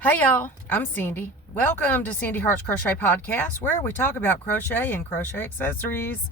Hey y'all, I'm Cindy. Welcome to Cindy Hart's Crochet Podcast, where we talk about crochet and crochet accessories.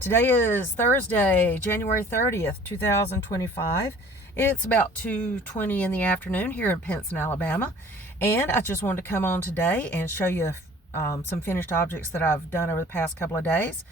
Today is Thursday, January 30th, 2025. It's about 2:20 in the afternoon here in Pinson, Alabama. And I just wanted to come on today and show you some finished objects that I've done over the past couple of days.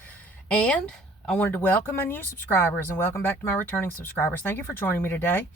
And I wanted to welcome my new subscribers and welcome back to my returning subscribers. Thank you for joining me today.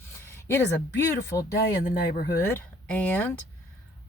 It is a beautiful day in the neighborhood, and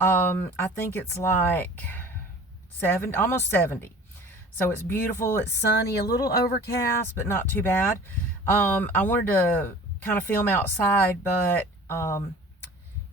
I think it's like almost 70. So it's beautiful. It's sunny, a little overcast, but not too bad. I wanted to kind of film outside, but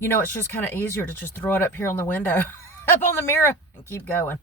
it's just kind of easier to just throw it up here on the window, up on the mirror, and keep going.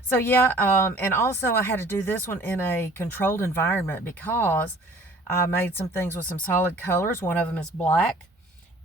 So yeah, and also I had to do this one in a controlled environment because I made some things with some solid colors. One of them is black,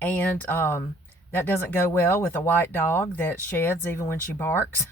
and that doesn't go well with a white dog that sheds even when she barks.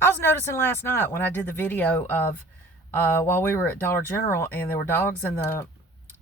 I was noticing last night when I did the video of while we were at Dollar General, and there were dogs in the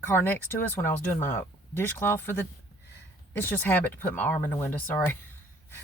car next to us when I was doing my dishcloth for the... It's just habit to put my arm in the window, sorry.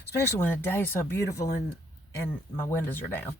Especially when the day's so beautiful and my windows are down.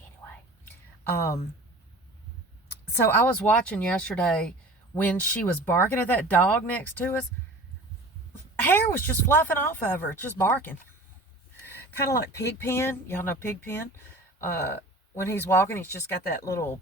Anyway, so I was watching yesterday when she was barking at that dog next to us. Hair was just fluffing off of her, just barking. Kind of like Pigpen. Y'all know Pigpen? When he's walking, he's just got that little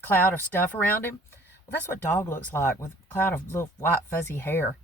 cloud of stuff around him. Well, that's what dog looks like, with a cloud of little white fuzzy hair.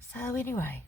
So anyway,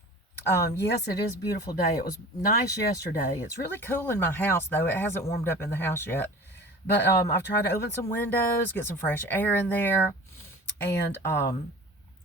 yes, it is a beautiful day. It was nice yesterday. It's really cool in my house, though. It hasn't warmed up in the house yet. But I've tried to open some windows, get some fresh air in there, and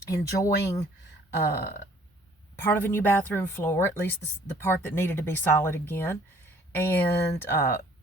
enjoying part of a new bathroom floor, at least the part that needed to be solid again. And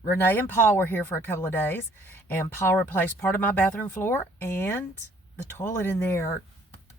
Renee and Paul were here for a couple of days, and Paul replaced part of my bathroom floor and the toilet in there.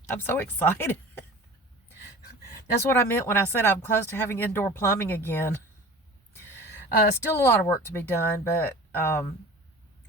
I'm so excited. That's what I meant when I said I'm close to having indoor plumbing again. Still a lot of work to be done, but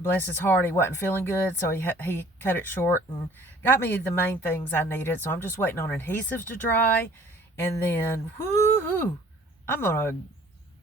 bless his heart, he wasn't feeling good, so he cut it short and got me the main things I needed. So I'm just waiting on adhesives to dry, and then woohoo, I'm gonna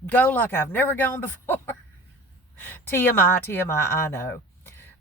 go like I've never gone before. TMI, I know.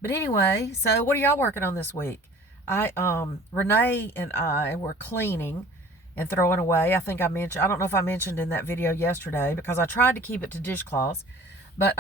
But anyway, so what are y'all working on this week? Renee and I were cleaning and throwing away. I don't know if I mentioned in that video yesterday, because I tried to keep it to dishcloths, but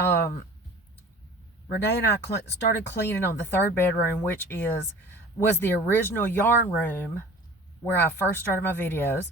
Renee and I started cleaning on the third bedroom, which was the original yarn room where I first started my videos,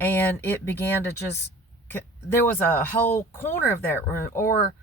and it began to there was a whole corner of that room, or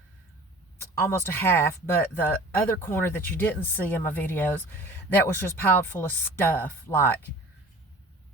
almost a half, but the other corner that you didn't see in my videos, that was just piled full of stuff, like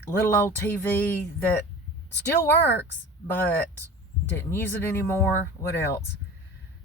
little old TV that still works, but didn't use it anymore. What else?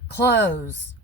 Clothes,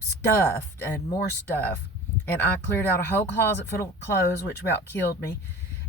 stuff, and more stuff. And I cleared out a whole closet full of clothes, which about killed me.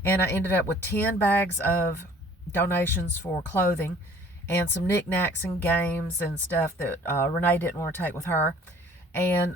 And I ended up with 10 bags of donations for clothing and some knickknacks and games and stuff that Renee didn't want to take with her. And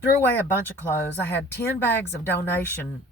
threw away a bunch of clothes. I had 10 bags of donation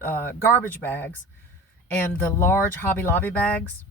garbage bags, and the large Hobby Lobby bags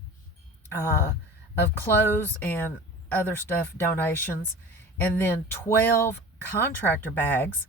of clothes and other stuff donations, and then 12 contractor bags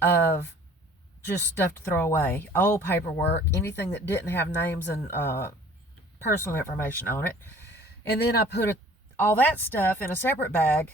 of just stuff to throw away, old paperwork, anything that didn't have names and personal information on it. And then I put all that stuff in a separate bag,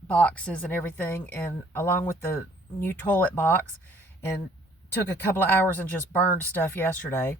boxes and everything, and along with the new toilet box, and took a couple of hours and just burned stuff yesterday.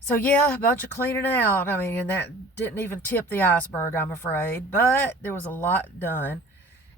So yeah, a bunch of cleaning out. I mean, and that didn't even tip the iceberg, I'm afraid, but there was a lot done.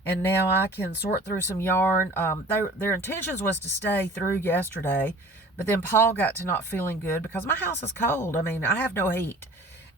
And now I can sort through some yarn. Their intentions was to stay through yesterday, but then Paul got to not feeling good because my house is cold. I mean, I have no heat,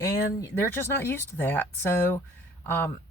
and they're just not used to that. So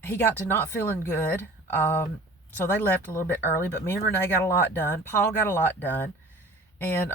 he got to not feeling good. So they left a little bit early, but me and Renee got a lot done. Paul got a lot done. And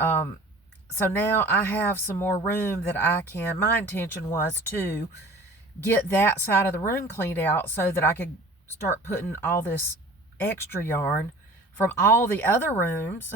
so now I have some more room that my intention was to get that side of the room cleaned out so that I could start putting all this extra yarn from all the other rooms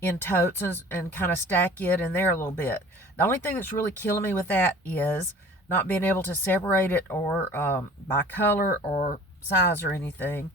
in totes and kind of stack it in there a little bit. The only thing that's really killing me with that is not being able to separate it or by color or size or anything.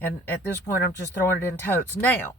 And at this point, I'm just throwing it in totes. Now,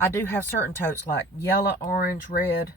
I do have certain totes like yellow, orange, red,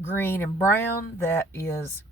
green, and brown. That is,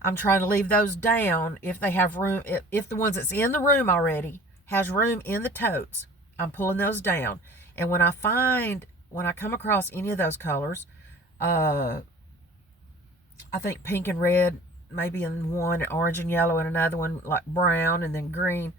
I'm trying to leave those down if they have room. If the ones that's in the room already has room in the totes, I'm pulling those down. And when I come across any of those colors, I think pink and red, maybe in one, orange and yellow in another one, like brown and then green.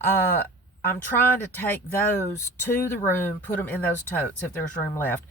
I'm trying to take those to the room, put them in those totes if there's room left,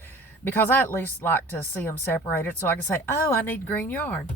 because I at least like to see them separated so I can say, oh, I need green yarn.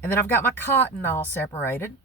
And then I've got my cotton all separated.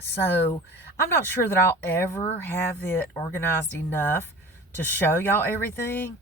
So I'm not sure that I'll ever have it organized enough to show y'all everything.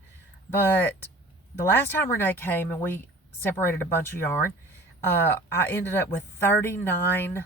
But the last time Renee came and we separated a bunch of yarn, I ended up with 39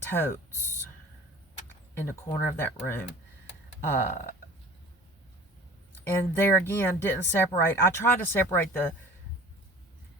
totes in the corner of that room. And there again, didn't separate. I tried to separate the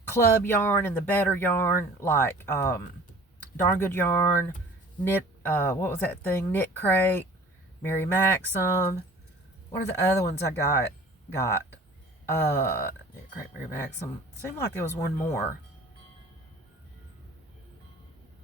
club yarn and the better yarn, like Darn Good Yarn, Knit, what was that thing? Knit Crate, Mary Maxim. What are the other ones I got? Knit Crate, Mary Maxim. Seemed like there was one more.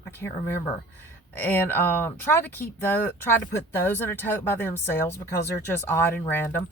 I can't remember. And tried to put those in a tote by themselves because they're just odd and random.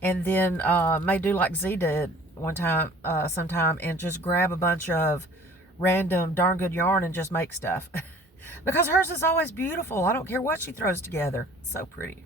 And then may do like Z did one time, sometime, and just grab a bunch of random Darn Good Yarn and just make stuff. Because hers is always beautiful. I don't care what she throws together. It's so pretty.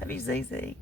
Love you, ZZ.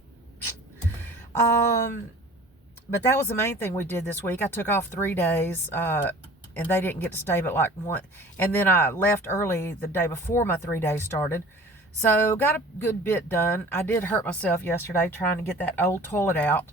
But that was the main thing we did this week. I took off 3 days, and they didn't get to stay but like one. And then I left early the day before my 3 days started. So got a good bit done. I did hurt myself yesterday trying to get that old toilet out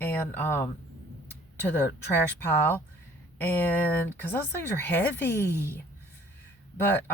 and to the trash pile. And because those things are heavy. But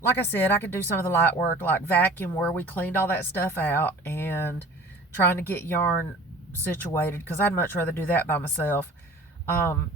like I said, I could do some of the light work, like vacuum where we cleaned all that stuff out and trying to get yarn situated, because I'd much rather do that by myself. And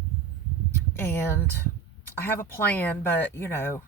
I have a plan, but you know,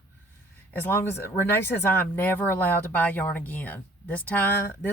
as long as Renee says I'm never allowed to buy yarn again, this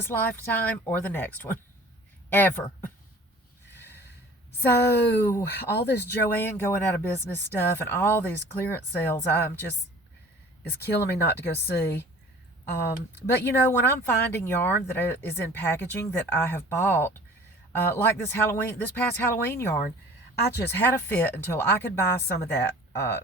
lifetime or the next one, ever. So all this Joann going out of business stuff and all these clearance sales, it's killing me not to go see. But you know, when I'm finding yarn that is in packaging that I have bought, like this past Halloween yarn, I just had a fit until I could buy some of that.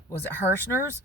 Was it Hirschner's?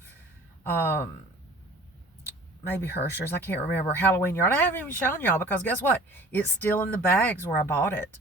Maybe Hirschner's, I can't remember. Halloween yarn. I haven't even shown y'all because guess what? It's still in the bags where I bought it.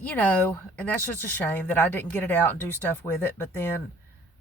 You know, and that's just a shame that I didn't get it out and do stuff with it. But then,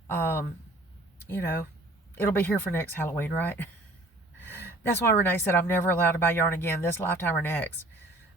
you know, it'll be here for next Halloween, right? That's why Renee said I'm never allowed to buy yarn again this lifetime or next.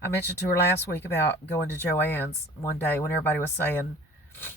I mentioned to her last week about going to Joann's one day when everybody was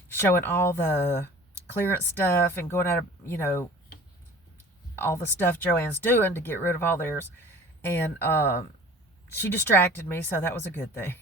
showing all the clearance stuff and going out of, you know, all the stuff Joann's doing to get rid of all theirs. And she distracted me, so that was a good thing.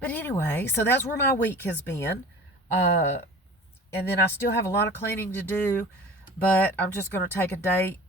But anyway, so that's where my week has been. And then I still have a lot of cleaning to do, but I'm just going to take a day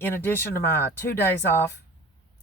in addition to my 2 days off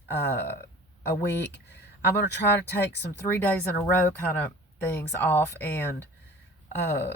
a week. I'm going to try to take some 3 days in a row kind of things off and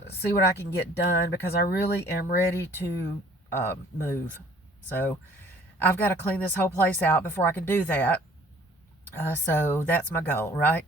see what I can get done, because I really am ready to move. So I've got to clean this whole place out before I can do that. So that's my goal, right?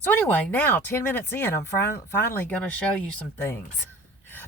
So anyway, now 10 minutes in, I'm finally going to show you some things.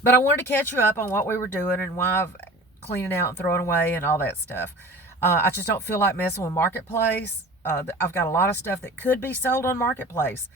But I wanted to catch you up on what we were doing and why I've cleaning out and throwing away and all that stuff. I just don't feel like messing with Marketplace. I've got a lot of stuff that could be sold on Marketplace,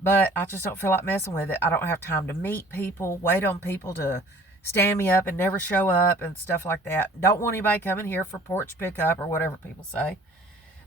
but I just don't feel like messing with it. I don't have time to meet people, wait on people to stand me up and never show up and stuff like that. Don't want anybody coming here for porch pickup or whatever people say.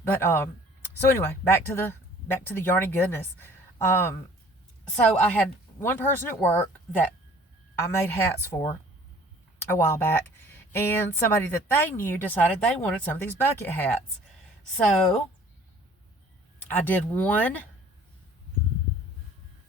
But so anyway, back to the yarny goodness. So I had one person at work that I made hats for a while back, and somebody that they knew decided they wanted some of these bucket hats. So I did one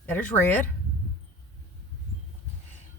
that is red,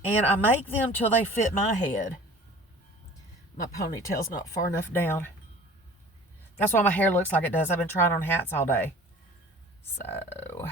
And I make them till they fit my head. My ponytail's not far enough down. That's why my hair looks like it does. I've been trying on hats all day. So,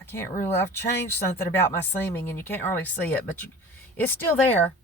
I can't really, I've changed something about my seaming and you can't hardly see it, but it's still there.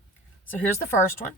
So here's the first one.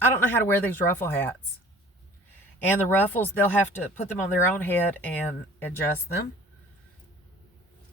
I don't know how to wear these ruffle hats. And the ruffles, they'll have to put them on their own head and adjust them.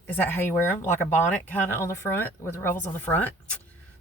Is that how you wear them? Like a bonnet kind of on the front with the ruffles on the front.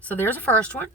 So there's the first one.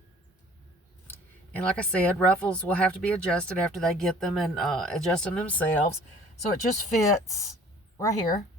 And like I said, ruffles will have to be adjusted after they get them and adjust them themselves. So it just fits right here.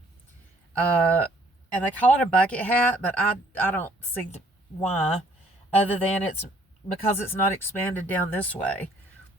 And they call it a bucket hat, but I don't see why, other than it's because it's not expanded down this way.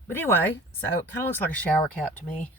But anyway, so it kind of looks like a shower cap to me.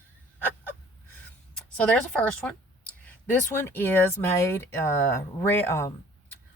So there's the first one. This one is made red,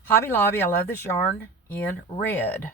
Hobby Lobby. I love this yarn in red.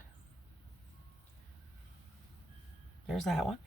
There's that one.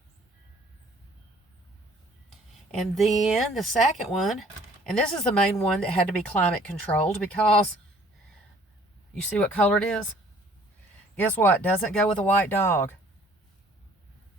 And then the second one, and this is the main one that had to be climate controlled because you see what color it is? Guess what? Doesn't go with a white dog.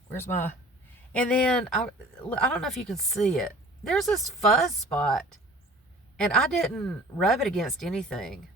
Where's my... And then, I don't know if you can see it. There's this fuzz spot. And I didn't rub it against anything.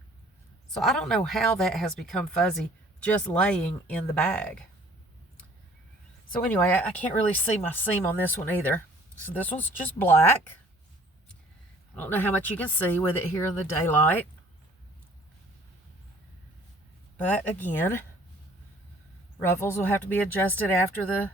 So I don't know how that has become fuzzy just laying in the bag. So anyway, I can't really see my seam on this one either. So this one's just black. I don't know how much you can see with it here in the daylight. But again, ruffles will have to be adjusted after the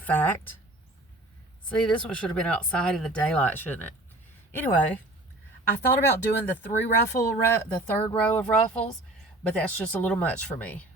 fact. See, this one should have been outside in the daylight, shouldn't it? Anyway, I thought about doing the the third row of ruffles, but that's just a little much for me.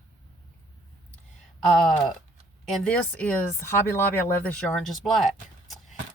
And this is Hobby Lobby. I love this yarn, just black.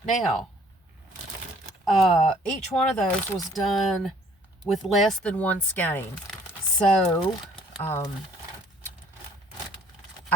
Now, each one of those was done with less than one skein. So, I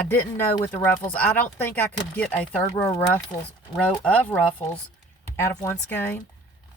didn't know with the ruffles. I don't think I could get a third row of ruffles out of one skein.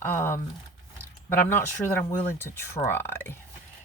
But I'm not sure that I'm willing to try.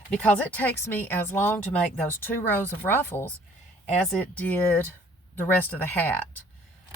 Because it takes me as long to make those 2 rows of ruffles as it did the rest of the hat.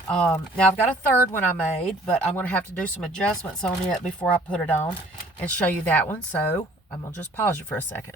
Now I've got a third one I made, but I'm going to have to do some adjustments on it before I put it on and show you that one. So I'm going to just pause you for a second.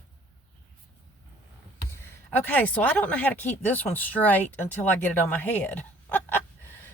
Okay, so I don't know how to keep this one straight until I get it on my head.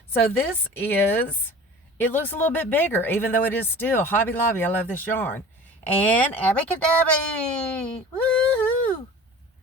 So this is, it looks a little bit bigger, even though it is still Hobby Lobby. I love this yarn. And Abby-cadabby! Woohoo!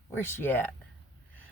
Where's she at?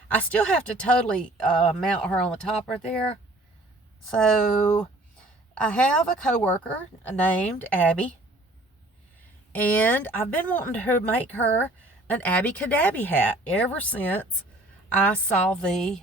I still have to totally mount her on the top right there. So, I have a coworker named Abby. And I've been wanting to make her an Abby-cadabby hat ever since I saw the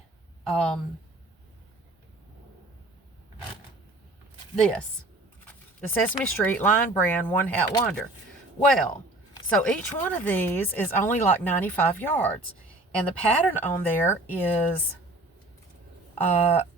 Sesame Street line brand One Hat Wonder. Well, so each one of these is only like 95 yards. And the pattern on there is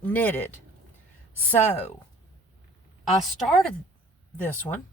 knitted. So, I started this one.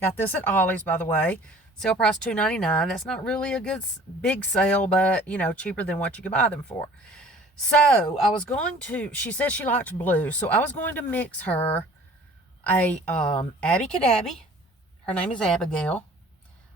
Got this at Ollie's, by the way. Sale price $2.99. That's not really a good big sale, but, you know, cheaper than what you could buy them for. So, I was going to, she said she liked blue, so I was going to mix her a Abby-cadabby. Her name is Abigail.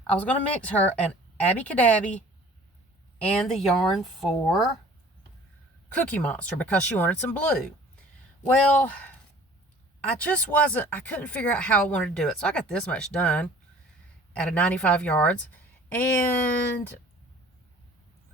I was going to mix her an Abby-cadabby and the yarn for Cookie Monster because she wanted some blue. Well, I couldn't figure out how I wanted to do it. So I got this much done out of 95 yards. And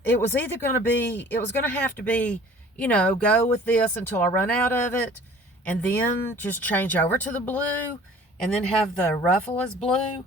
it was either going to be, it was going to have to be, you know, go with this until I run out of it. And then just change over to the blue. And then have the ruffle as blue.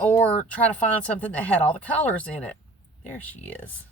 Or try to find something that had all the colors in it. There she is.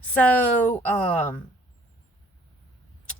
So,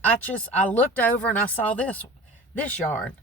I looked over and I saw this yarn.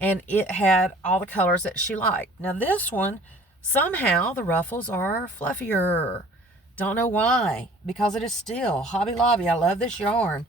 And it had all the colors that she liked. Now this one, somehow the ruffles are fluffier. Don't know why. Because it is still Hobby Lobby. I love this yarn.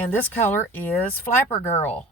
And this color is Flapper Girl.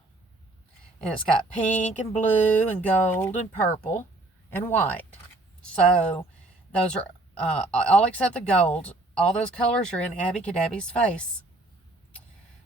And it's got pink and blue and gold and purple and white. So those are all except the gold. All those colors are in Abby Cadabby's face.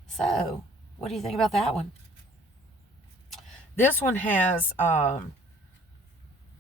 So what do you think about that one? This one has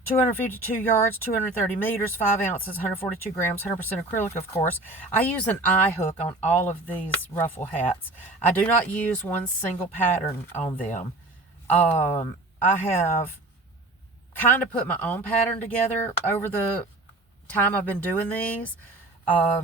252 yards, 230 meters, 5 ounces, 142 grams, 100% acrylic, of course. I use an eye hook on all of these ruffle hats. I do not use one single pattern on them. I have kind of put my own pattern together over the time I've been doing these. I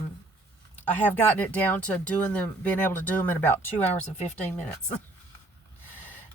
have gotten it down to being able to do them in about 2 hours and 15 minutes.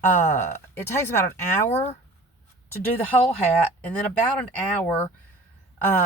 It takes about an hour to do the whole hat, and then about an hour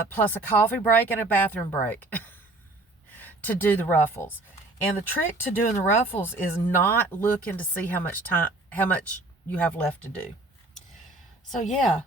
plus a coffee break and a bathroom break to do the ruffles. And the trick to doing the ruffles is not looking to see how much you have left to do. So yeah,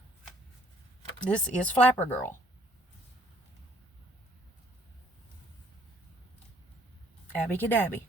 this is Flapper Girl. Abby Cadabby.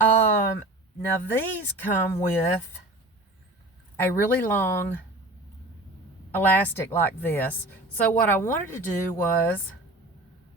Now these come with a really long elastic like this. So what I wanted to do was,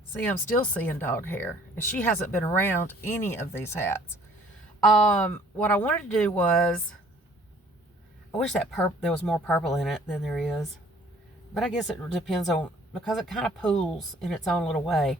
see, I'm still seeing dog hair, and she hasn't been around any of these hats. What I wanted to do was, I wish that there was more purple in it than there is, but I guess it depends on, because it kind of pools in its own little way.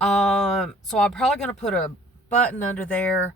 So I'm probably going to put a button under there,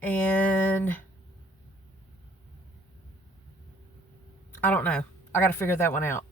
and I don't know. I got to figure that one out.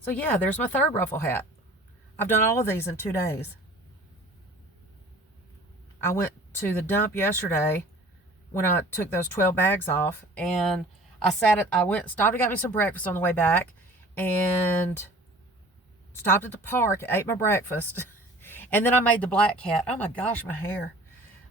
So yeah, there's my third ruffle hat. I've done all of these in 2 days. I went to the dump yesterday when I took those 12 bags off, and stopped and got me some breakfast on the way back, and stopped at the park, ate my breakfast, and then I made the black hat. Oh my gosh, my hair.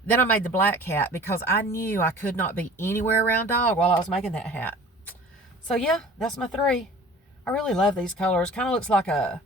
Then I made the black hat because I knew I could not be anywhere around dog while I was making that hat. So yeah, that's my 3. I really love these colors. Kind of looks like I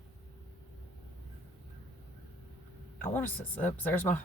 want to say, oops, there's my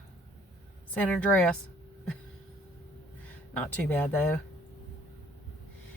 San Andreas. Not too bad though.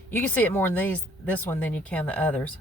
You can see it more in this one than you can the others.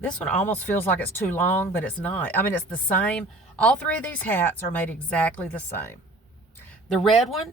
This one almost feels like it's too long, but it's not. I mean, it's the same. All 3 of these hats are made exactly the same. The red one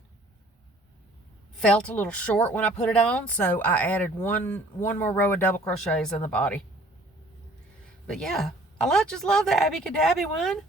felt a little short when I put it on, so I added one more row of double crochets in the body. But yeah, I just love the Abby Cadabby one.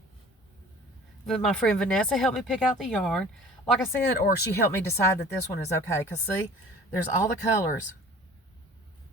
But my friend Vanessa helped me pick out the yarn, like I said, or she helped me decide that this one is okay. Because see, there's all the colors.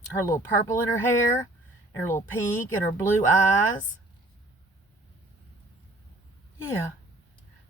Her little purple in her hair, and her little pink, and her blue eyes. Yeah,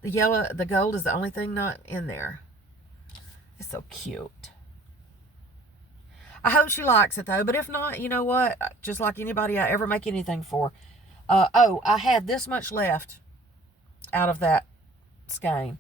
the gold is the only thing not in there. It's so cute. I hope she likes it though, but if not, you know what? Just like anybody I ever make anything for. Oh, I had this much left out of that skein.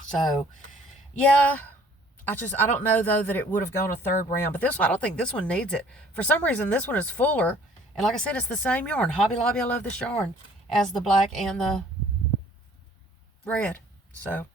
So, yeah, I don't know though that it would have gone a 3rd round, but this one, I don't think this one needs it. For some reason, this one is fuller, and like I said, it's the same yarn. Hobby Lobby, I love this yarn, as the black and the red. So,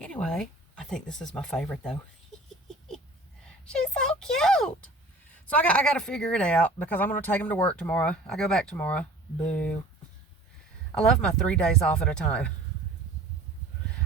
anyway, I think this is my favorite though. She's so cute. So I got to figure it out because I'm going to take him to work tomorrow. I go back tomorrow. Boo. I love my 3 days off at a time.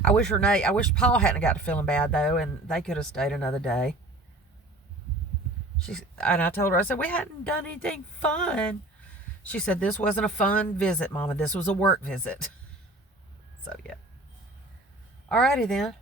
I wish Paul hadn't got to feeling bad though, and they could have stayed another day. And I told her, I said, we hadn't done anything fun. She said, this wasn't a fun visit, Mama. This was a work visit. So yeah. Alrighty then.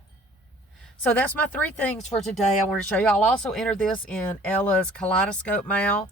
So that's my 3 things for today I wanted to show you. I'll also enter this in Ella's Kaleidoscope mail.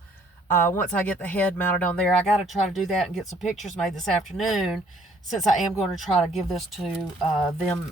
Once I get the head mounted on there, I got to try to do that and get some pictures made this afternoon, since I am going to try to give this to them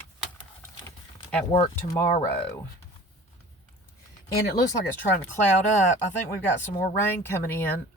at work tomorrow. And it looks like it's trying to cloud up. I think we've got some more rain coming in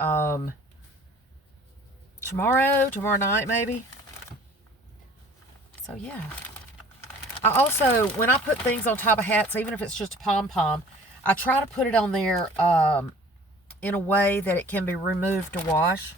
tomorrow night maybe. So yeah. I also, when I put things on top of hats, even if it's just a pom-pom, I try to put it on there in a way that it can be removed to wash,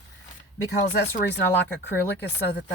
because that's the reason I like acrylic, is so that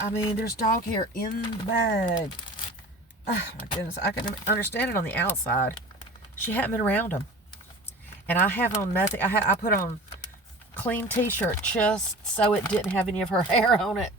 I mean, there's dog hair in the bag. Oh, my goodness. I can understand it on the outside. She hadn't been around them. And I have on nothing. I put on clean t-shirt just so it didn't have any of her hair on it.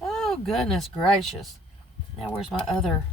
Oh, goodness gracious. Now, where's my other?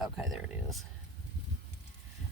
Okay, there it is.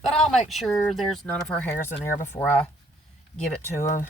But I'll make sure there's none of her hairs in there before I give it to them.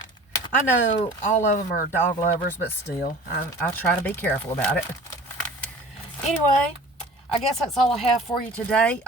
I know all of them are dog lovers, but still, I try to be careful about it. Anyway, I guess that's all I have for you today.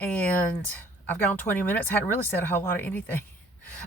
And I've gone 20 minutes. Hadn't really said a whole lot of anything.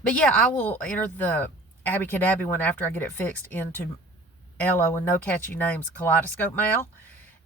But yeah, I will enter the Abby Cadabby one after I get it fixed into Elo and No Catchy Names Kaleidoscope Mail.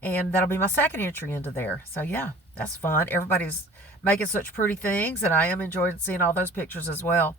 And that'll be my second entry into there. So yeah, that's fun. Everybody's making such pretty things, and I am enjoying seeing all those pictures as well.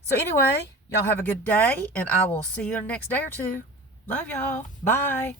So anyway, y'all have a good day, and I will see you in the next day or two. Love y'all. Bye.